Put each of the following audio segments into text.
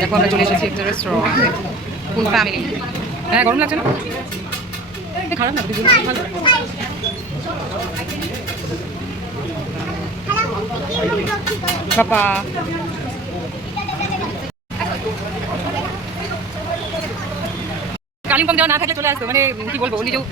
দেখো আমরা চলে এসেছি একটা রেস্টুরেন্টে, ফুল ফ্যামিলি। হ্যাঁ, গরম লাগছে না? খারাপ না, ভালো। বাবা কালিম্পং যাওয়া না থাকলে চলে আসতো, মানে কি বলবো, নিজেও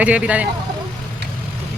এই যে বিদায়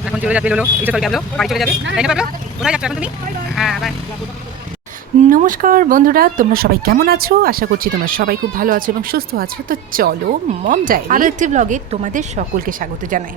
এখন চলে যাবে, বেরোলো এই সকাল গেলো, বাড়ি চলে যাবে, তাই না পাবলো? কোথায় যাচ্ছ এখন তুমি? হ্যাঁ বাই। নমস্কার বন্ধুরা, তোমরা সবাই কেমন আছো? আশা করছি তোমরা সবাই খুব ভালো আছো এবং সুস্থ আছো। তো চলো মম ডায়েরি আরও একটি ব্লগে তোমাদের সকলকে স্বাগত জানাই।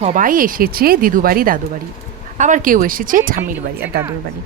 সবাই এসেছে দিদু বাড়ি, দাদু বাড়ি, আবার কেউ এসেছে ঠাম্মির বাড়ি আর দাদুর বাড়ি।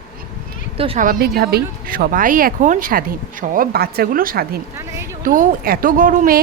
তো স্বাভাবিকভাবেই সবাই এখন স্বাধীন, সব বাচ্চাগুলো স্বাধীন। তো এত গরমে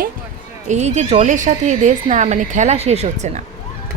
এই যে জলের সাথে এদের মানে খেলা শেষ হচ্ছে না।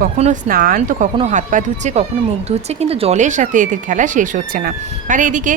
কখনো স্নান তো কখনো হাত পা ধুচ্ছে, কখনো মুখ ধুচ্ছে, কিন্তু জলের সাথে এদের খেলা শেষ হচ্ছে না। আর এদিকে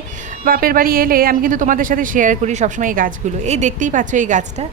বাপের বাড়ি এলে আমি কিন্তু তোমাদের সাথে শেয়ার করি সবসময় এই গাছগুলো। এই দেখতেই পাচ্ছ এই গাছটা,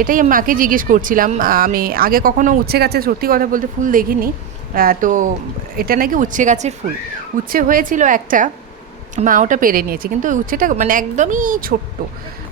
এটাই মাকে জিজ্ঞেস করছিলাম। আমি আগে কখনো উচ্ছে গাছের, সত্যি কথা বলতে, ফুল দেখিনি। তো এটা নাকি উচ্ছে গাছের ফুল। উচ্ছে হয়েছিল একটা, মা ওটা পেরে নিয়েছে, কিন্তু ওই উচ্ছেটা মানে একদমই ছোট্ট,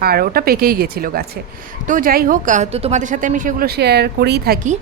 আর ওটা পেকেই গেছিলো গাছে। তো যাই হোক, তো তোমাদের সাথে আমি সেগুলো শেয়ার করেই থাকি।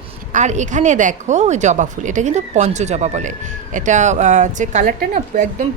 আর এখানে দেখো ওই জবা ফুল, এটা কিন্তু পঞ্চজবা বলে। এটা যে কালারটা না একদম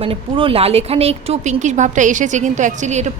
মানে পুরো লাল, এখানে একটু পিঙ্কিশ ভাবটা এসেছে, কিন্তু অ্যাকচুয়ালি এটা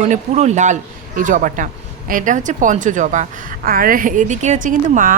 মানে পুরো লাল এই জবাটা। এটা হচ্ছে পঞ্চজবা। আর এদিকে হচ্ছে কিন্তু মা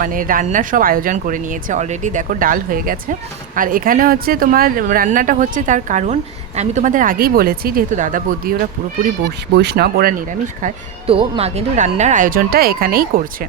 মানে রান্নার সব আয়োজন করে নিয়েছে অলরেডি। দেখো ডাল হয়ে গেছে। আর এখানে হচ্ছে তোমার রান্নাটা হচ্ছে, তার কারণ আমি তোমাদের আগেই বলেছি, যেহেতু দাদা বৌদি ওরা পুরোপুরি বৈষ্ণব, ওরা নিরামিষ খায়, তো মা কিন্তু রান্নার আয়োজনটা এখানেই করছে।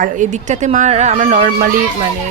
আর এদিকটাতে মা আমরা নর্মালি মানে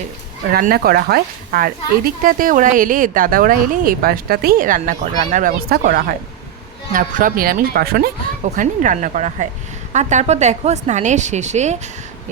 রান্না করা হয়, আর এদিকটাতে ওরা এলে, দাদা ওরা এলে এই পাশটাতেই রান্নার ব্যবস্থা করা হয়। আর সব নিরামিষ বাসনে ওখানে রান্না করা হয়। আর তারপর দেখো স্নানের শেষে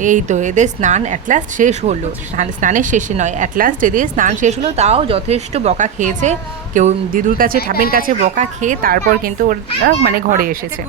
এই তো এদের স্নান অ্যাট লাস্ট শেষ হলো। স্নানের শেষে নয়, অ্যাট লাস্ট এদের স্নান শেষ হলো, তাও যথেষ্ট বকা খেয়েছে। কেউ দিদুর কাছে, ঠাম্মির কাছে বকা খেয়ে তারপর কিন্তু ওরা মানে ঘরে এসেছে।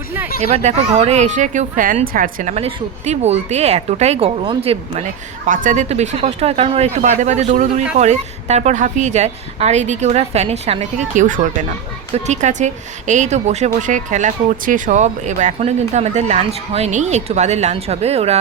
এবার দেখো ঘরে এসে কেউ ফ্যান ছাড়ছে না, মানে সত্যি বলতে এতটাই গরম যে মানে বাচ্চাদের তো বেশি কষ্ট হয়, কারণ ওরা একটু বাদে বাদে দৌড়োদৌড়ি করে, তারপর হাঁপিয়ে যায়। আর এইদিকে ওরা ফ্যানের সামনে থেকে কেউ সরবে না। তো ঠিক আছে, এই তো বসে বসে খেলা করছে সব। এবার এখনও কিন্তু আমাদের লাঞ্চ হয়নি, একটু বাদে লাঞ্চ হবে। ওরা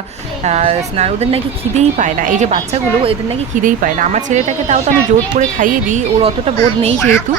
স্নান, ওদের নাকি খিদেই পায় না, এই যে বাচ্চাগুলো, এদের নাকি খিদেই পায় না। আমার ছেলেটাকে তাও তো আমি জোর করে খাইয়ে দিই, ওর অতটা বোধ নেই যেহেতু।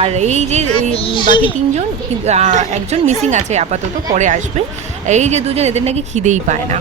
আর এই যে এই বাকি তিনজন, একজন মিসিং আছে আপাতত, পরে আসবে। এই যে দুজন, এদের নাকি খিদেই পায় না।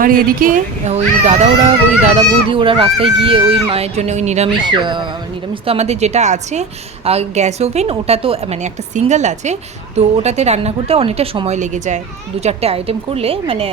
আর এদিকে ওই দাদা বৌদি ওরা রাস্তায় গিয়ে ওই মায়ের জন্য ওই নিরামিষ তো আমাদের যেটা আছে গ্যাস ওভেন, ওটা তো মানে একটা সিঙ্গেল আছে, তো ওটাতে রান্না করতে অনেকটা সময় লেগে যায়। 2-4টে আইটেম করলে মানে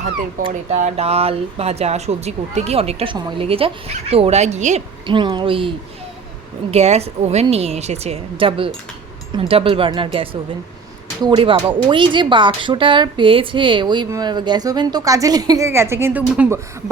ভাতের পর এটা ডাল ভাজা সবজি করতে গিয়ে অনেকটা সময় লেগে যায়। তো ওরা গিয়ে ওই গ্যাস ওভেন নিয়ে এসেছে, ডাবল বার্নার গ্যাস ওভেন। তো ওরে বাবা, ওই যে বাক্সটার পেয়েছে, ওই গ্যাস ওভেন তো কাজে লেগে গেছে, কিন্তু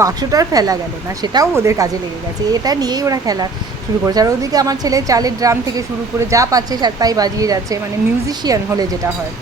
বাক্সটার ফেলা গেল না, সেটাও ওদের কাজে লেগে গেছে। এটা নিয়েই ওরা খেলা শুরু করেছে। আর ওদিকে আমার ছেলে চালের ড্রাম থেকে শুরু করে যা পাচ্ছে তাই বাজিয়ে যাচ্ছে, মানে মিউজিশিয়ান হলে যেটা হয়।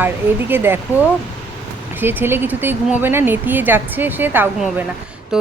আর এদিকে দেখো সে ছেলে কিছুতেই ঘুমোবে না, নেতিয়ে যাচ্ছে সে, তাও ঘুমোবে না। তো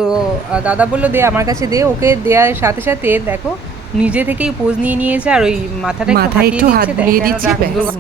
দাদা বললো দে আমার কাছে দে, ওকে দেওয়ার সাথে সাথে দেখো নিজে থেকেই পোজ নিয়ে নিয়েছে, আর ওই মাথায় একটু হাত বুলিয়ে দিচ্ছে,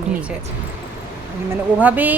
ঘুমিয়েছে। মানে ওভাবেই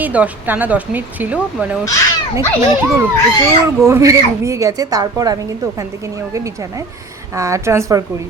টানা 10 মিনিট ছিল, মানে মানে কী বলবো, প্রচুর গভীরে ঘুমিয়ে গেছে। তারপর আমি কিন্তু ওখান থেকে নিয়ে ওকে বিছানায় ট্রান্সফার করি।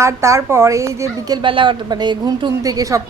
আর তারপর এই যে বিকেলবেলা মানে ঘুম থেকে সব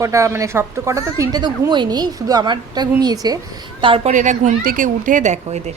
কটা তো 3টে তো ঘুমোয়নি, শুধু আমারটা ঘুমিয়েছে। তারপর এরা ঘুম থেকে উঠে দেখো এদের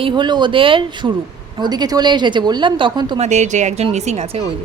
এই হলো ওদের শুরু। ওদিকে চলে এসেছে বললাম তখন তোমাদের, যে একজন মিসিং আছে ওই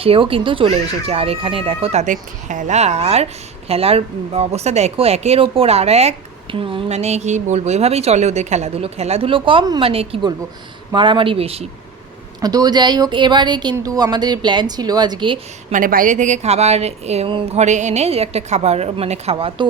সেও কিন্তু চলে এসেছে। আর এখানে দেখো তাদের খেলার অবস্থা দেখো, একের ওপর আর এক, মানে কি বলবো, এভাবেই চলে ওদের খেলাধুলো কম, মানে কি বলবো, মারামারি বেশি। তো যাই হোক, এবারে কিন্তু আমাদের প্ল্যান ছিল আজকে মানে বাইরে থেকে খাবার ঘরে এনে একটা খাবার মানে খাওয়া। তো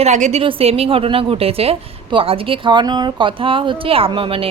এর আগের দিনও সেমই ঘটনা ঘটেছে। তো আজকে খাওয়ানোর কথা হচ্ছে মানে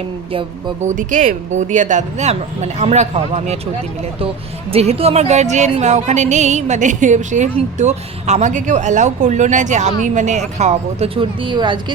বৌদি আর দাদাদের মানে আমরা খাওয়াবো, আমি আর ছর্দি মিলে। তো যেহেতু আমার গার্জিয়ান ওখানে নেই, মানে সে তো আমাকে কেউ অ্যালাউ করলো না যে আমি মানে খাওয়াবো। তো ছর্দি আজকে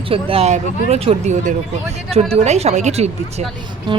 পুরো ছর্দি ওদের ওপর, ছর্দি ওরাই সবাইকে ট্রিট দিচ্ছে।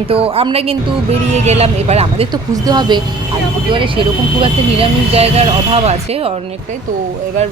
তো আমরা কিন্তু বেরিয়ে গেলাম। এবার আমাদের তো খুঁজতে হবে, আলিপুরদুয়ারে সেরকম খুব একটা নিরামিষ জায়গার অভাব আছে অনেকটাই। তো এবার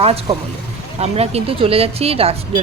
রাজকমলে আমরা কিন্তু চলে যাচ্ছি।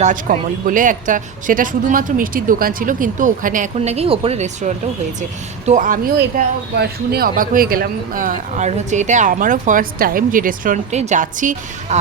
রাজকমল বলে একটা, সেটা শুধুমাত্র মিষ্টির দোকান ছিল, কিন্তু ওখানে এখন নাকি ওপরে রেস্টুরেন্টও হয়েছে। তো আমিও এটা শুনে অবাক হয়ে গেলাম। আর হচ্ছে এটা আমারও ফার্স্ট টাইম যে রেস্টুরেন্টে যাচ্ছি।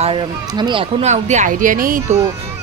আর আমি এখনও অবধি আইডিয়া নেই। তো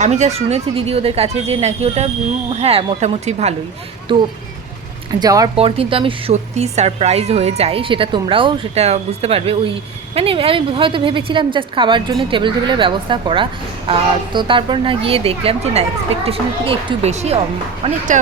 আমি যা শুনেছি দিদি ওদের কাছে যে নাকি ওটা হ্যাঁ মোটামুটি ভালোই। তো যাওয়ার পর কিন্তু আমি সত্যি সারপ্রাইজ হয়ে যাই, সেটা তোমরাও সেটা বুঝতে পারবে। ওই মানে আমি হয়তো ভেবেছিলাম জাস্ট খাবার জন্য টেবিলের ব্যবস্থা করা, তো তারপর না গিয়ে দেখলাম যে না, এক্সপেকটেশনের থেকে একটু বেশি, অনেকটা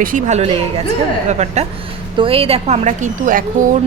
বেশি ভালো লেগে গেছে ব্যাপারটা। তো এই দেখো আমরা কিন্তু এখন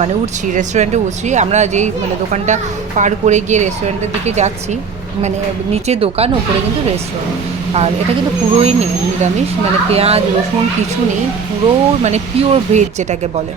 মানে উঠছি, রেস্টুরেন্টে উঠছি। আমরা যেই মানে দোকানটা পার করে গিয়ে রেস্টুরেন্টের দিকে যাচ্ছি, মানে নিচে দোকান, ওপরে কিন্তু রেস্টুরেন্ট। আর এটা কিন্তু পুরোই নেই নিরামিষ, মানে পেঁয়াজ রসুন কিছু নেই, পুরো মানে পিওর ভেজ যেটাকে বলে।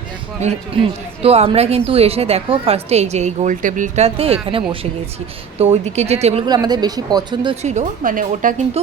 তো আমরা কিন্তু এসে দেখো ফার্স্টে এই যে এই গোল টেবিলটাতে এখানে বসে গেছি। তো ওইদিকে যে টেবিলগুলো আমাদের বেশি পছন্দ ছিল, মানে ওটা কিন্তু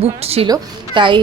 বুকড ছিল। তাই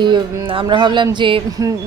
আমরা ভাবলাম যে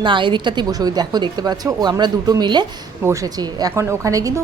না, এদিকটাতেই বসে, ওই দেখো দেখতে পাচ্ছ, ও আমরা দুটো মিলে বসেছি। এখন ওখানে কিন্তু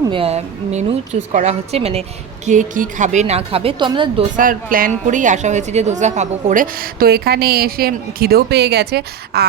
মেনু চুজ করা হচ্ছে, মানে কে কী খাবে না খাবে। তো আমরা দোসার প্ল্যান করেই আসা হয়েছে যে দোসা খাবো করে। তো এখানে এসে খিদেও পেয়ে গেছে।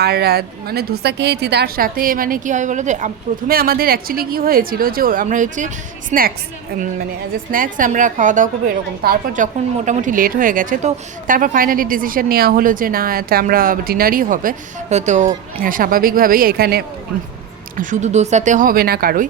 আর মানে দোসা খেয়েছি, তার সাথে মানে কী হয় বলো তো, প্রথমে আমাদের অ্যাকচুয়ালি কী হয়েছিল যে আমরা হচ্ছে স্ন্যাক্স, মানে অ্যাজ এ স্ন্যাক্স আমরা খাওয়া দাওয়া করবো এরকম। তারপর যখন মোটামুটি লেট হয়ে গেছে, তো তারপর ফাইনালি ডিসিশন নেওয়া হলো যে না, এটা আমরা ডিনারই হবে। তো স্বাভাবিকভাবেই এখানে শুধু দোসাতে হবে না কারোই।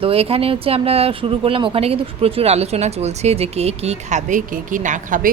তো এখানে হচ্ছে আমরা শুরু করলাম। ওখানে কিন্তু প্রচুর আলোচনা চলছে যে কে কী খাবে, কে কী না খাবে,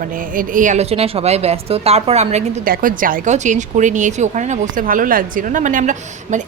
মানে এই আলোচনায় সবাই ব্যস্ত। তারপর আমরা কিন্তু দেখো জায়গাও চেঞ্জ করে নিয়েছি। ওখানে না বসতে ভালো লাগছিল না, মানে আমরা মানে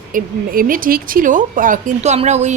এমনি ঠিক ছিল, কিন্তু আমরা ওই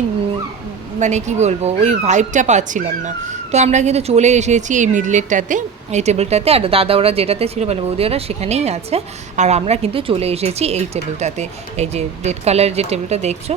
মানে কি বলবো, ওই ভাইবটা পাচ্ছিলাম না। তো আমরা কিন্তু চলে এসেছি এই মিডলেরটাতে, এই টেবিলটাতে। আর দাদা ওরা যেটাতে ছিল, মানে বৌদি ওরা সেখানেই আছে। আর আমরা কিন্তু চলে এসেছি এই টেবিলটাতে, এই যে রেড কালার যে টেবিলটা দেখছো,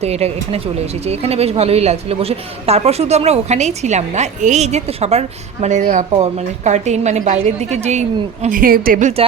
তো এটা এখানে চলে এসেছি। এখানে বেশ ভালোই লাগছিলো বসে। তারপর শুধু আমরা ওখানেই ছিলাম না, এই যে তো সবার মানে মানে কার্টেন, মানে বাইরের দিকে যেই টেবিলটা,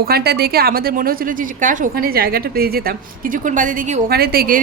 ওখানটা দেখে আমাদের মনে হচ্ছিলো যে কাশ ওখানে জায়গাটা পেয়ে যেতাম। কিছুক্ষণ বাদে দেখি ওখানে থেকে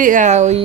ওই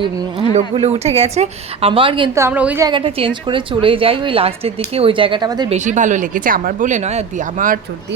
লোকগুলো উঠে গেছে। আবার কিন্তু আমরা ওই জায়গাটা চেঞ্জ করে চলে যাই ওই লাস্টের দিকে। ওই জায়গাটা আমাদের বেশি ভালো লেগেছে, আমার বলে নয়, আমার সত্যি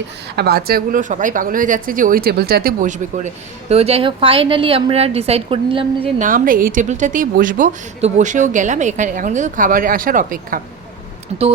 বাচ্চাগুলো সবাই পাগল হয়ে যাচ্ছে যে ওই টেবিলটাতে বসবে করে। তো যাই হোক, ফাইনালি আমরা ডিসাইড করে নিলাম যে না, আমরা এই টেবিলটাতেই বসবো। তো বসেও গেলাম। এখানে এখন কিন্তু খাবার আসার অপেক্ষা। তো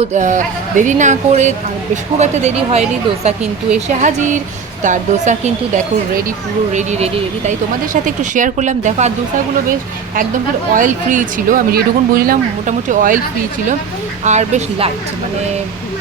দেরি না করে, বেশ খুব একটা দেরি হয়নি, দোসা কিন্তু এসে হাজির। তার দোসা কিন্তু দেখো রেডি, পুরো রেডি। তাই তোমাদের সাথে একটু শেয়ার করলাম। দেখো, আর দোসাগুলো বেশ একদম অয়েল ফ্রি ছিল, আমি যেটুকুন বুঝলাম মোটামুটি অয়েল ফ্রি ছিল। আর বেশ লাইট, মানে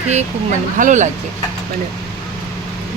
খেয়ে খুব মানে ভালো লাগছে। মানে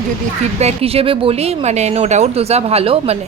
যদি ফিডব্যাক হিসেবে বলি, মানে নো ডাউট দোসা ভালো, মানে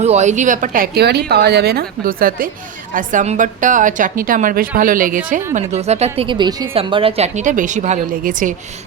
ওই অয়েলি ব্যাপারটা একেবারেই পাওয়া যাবে না দোসাতে। আর সাম্বারটা আর চাটনিটা আমার বেশ ভালো লেগেছে, মানে দোসাটার থেকে বেশি সাম্বার আর চাটনিটা বেশি ভালো লেগেছে।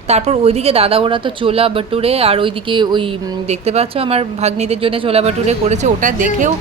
তারপর ওইদিকে দাদা ওরা তো ছোলা বাটুরে, আর ওইদিকে ওই দেখতে পাচ্ছ আমার ভাগ্নিদের জন্য ছোলা বাটুরে করেছে। ওটা দেখেও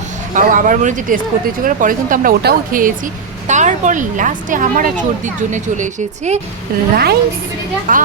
আবার বলেছে টেস্ট করতে ইচ্ছে করে, পরে কিন্তু আমরা ওটাও খেয়েছি। তারপর লাস্টে আমার আর সর্দির জন্য চলে এসেছে রাইস,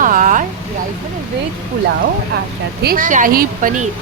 আর রাইস মানে ভেজ পোলাও, আর সাথে শাহি পনির।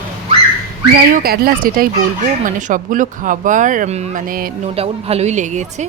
যাই হোক, অ্যাট লাস্ট এটাই বলবো, মানে সবগুলো খাবার মানে নো ডাউট ভালোই লেগেছে,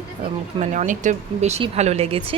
মানে অনেকটা বেশি ভালো লেগেছে।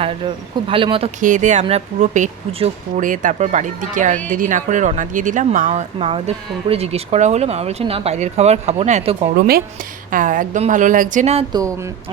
আর খুব ভালো মতো খেয়ে দিয়ে আমরা পুরো পেট পুজো করে তারপর বাড়ির দিকে আর দেরি না করে রওনা দিয়ে দিলাম। ওদের ফোন করে জিজ্ঞেস করা হলো, মা বলছে না, বাইরের খাবার খাবো না, এত গরমে একদম ভালো লাগছে না। তো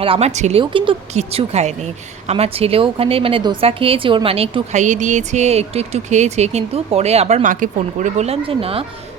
আর আমার ছেলেও কিন্তু কিচ্ছু খায়নি। আমার ছেলেও ওখানে মানে দোসা খেয়েছে, ওর মানে একটু খাইয়ে দিয়েছে, একটু খেয়েছে, কিন্তু পরে আবার মাকে ফোন করে বললাম যে না,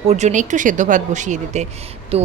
ওর জন্য একটু সেদ্ধ ভাত বসিয়ে দিতে। তো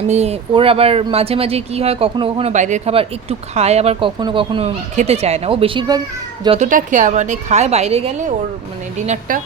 আমি ওর আবার মাঝে মাঝে কী হয়, কখনো কখনো বাইরের খাবার একটু খায়, আবার কখনো কখনো খেতে চায় না। ও বেশিরভাগ যতটা মানে খায় বাইরে গেলে, ওর মানে ডিনারটা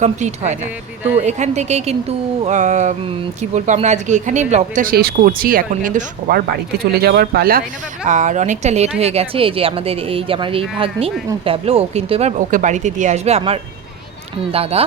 কমপ্লিট হয় না। তো এখান থেকে কিন্তু কি বলবো, আমরা আজকে এখানেই ব্লগটা শেষ করছি। এখন কিন্তু সবার বাড়িতে চলে যাওয়ার পালা, আর অনেকটা লেট হয়ে গেছে। এই যে আমার এই ভাগ্নি প্যাবলো, ও কিন্তু এবার ওকে বাড়িতে দিয়ে আসবে। আমার দাদা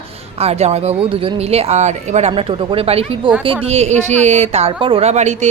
আর জামাইবাবু দুজন মিলে। আর এবার আমরা টোটো করে বাড়ি ফিরবো, ওকে দিয়ে এসে তারপর ওরা বাড়িতে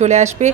চলে আসবে।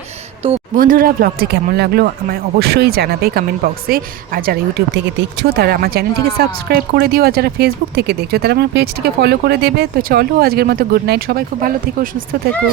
তো বন্ধুরা, ব্লগটি কেমন লাগলো আমায় অবশ্যই জানাবে কমেন্ট বক্সে। আর যারা ইউটিউব থেকে দেখছো তারা আমার চ্যানেলটিকে সাবস্ক্রাইব করে দিও, আর যারা ফেসবুক থেকে দেখছো তারা আমার পেজটিকে ফলো করে দেবে। তো চলো আজকের মতো গুড নাইট, সবাই খুব ভালো থেকো, সুস্থ থেকো।